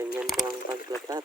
Ganyan po ang pagpaplat.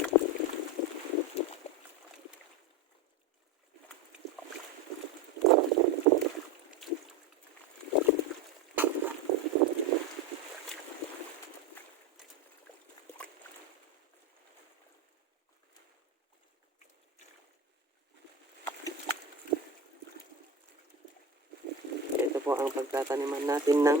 Po ang pagtataniman natin ng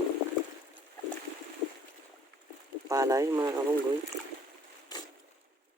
palay, mga kabunggoy.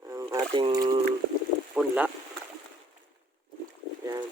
Ang ating punla. Yan.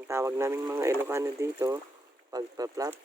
Ang tawag naming mga Ilocano dito, pagpaplat.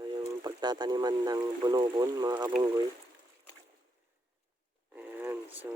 Yung pagtataniman ng bunubon, mga kabunggoy. So,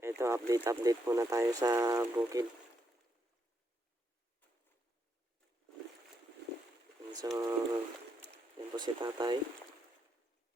ito update muna tayo sa bukid. So, yan po si tatay.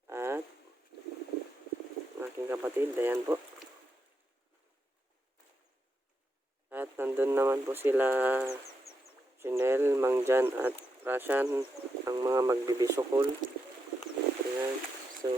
At, aking kapatid, ayan po. At, nandun naman po sila, Chanel, Mangjan, at Rashan, ang mga magbibisukol. Ayan, so,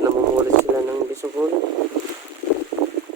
namumulis sila ng bisukol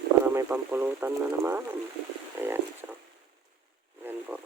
para may pampulutan na naman. Ayan, so ayan po.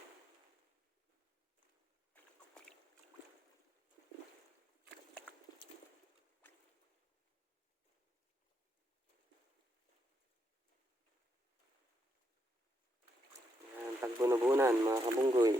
Ayan, Pagbunubunan, mga kabunggoy.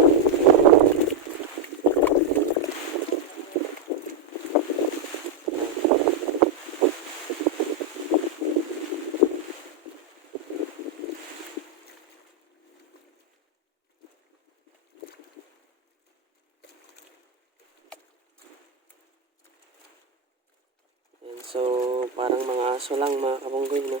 So, parang mga aso lang, mga kabunggoy, no?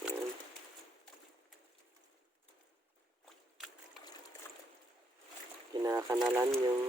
Ayan. Kinakanalan yung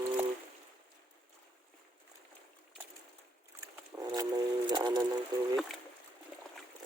para may daanan ng tubig.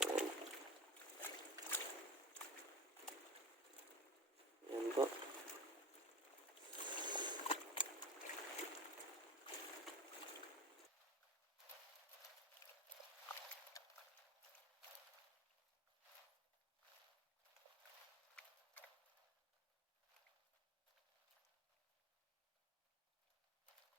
Ayan. Ayan po.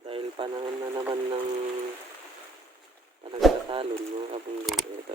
Dahil panahon na naman ng panagtatalon, mga kabunggoy. Ito.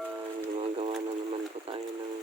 Yan, gumagawa na naman po tayo ng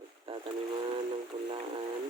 pagtataniman ng pulaan.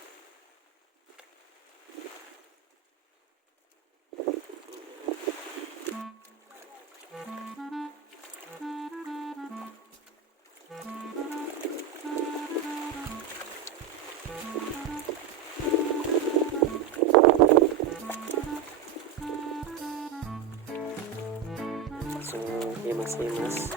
So, himas-himas.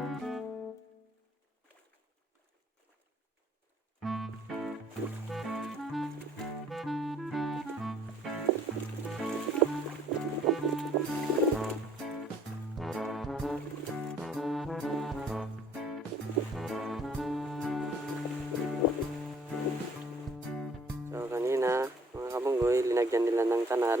Linagyan nila ng kanal.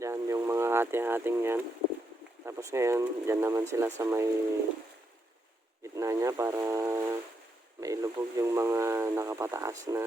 Yan yung mga hati-hating yan. Tapos ngayon, dyan naman sila sa may gitna niya para mailubog yung mga nakapataas na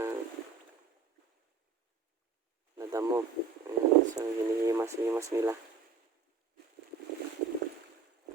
damo. Ayan, so hinihimas-himas nila.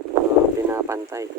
So, pinapantay.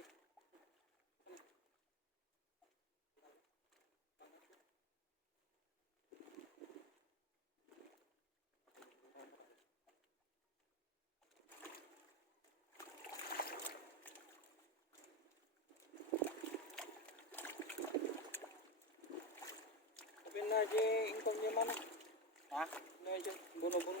Medyo buno-buno.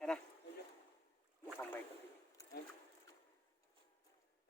Yan na. Mukhang may kasi.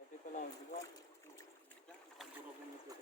Ito pa lang. Di ba? Buno-buno ito.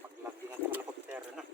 Paglaki natin wala pagtera na.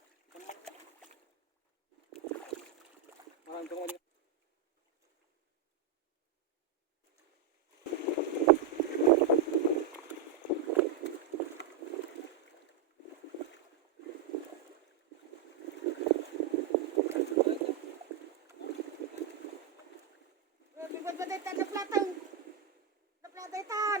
Naplatay-tan.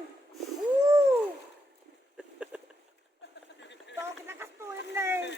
Bakit nakastuin na eh.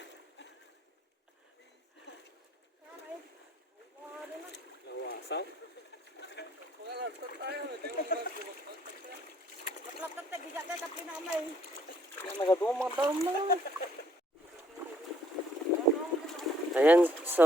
Lawasan? Pagkalantan tayo. Naplatay na gigagat na pinamay. Nagaduwa mga taon na. Ayan, so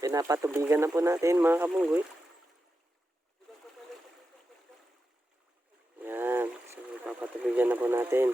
pinapatubigan na po natin mga kabunggoy. Ayan, so papatubigan na po natin.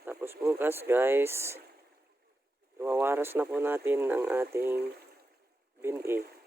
Tapos bukas guys, iwawaras na po natin ang ating bin-i.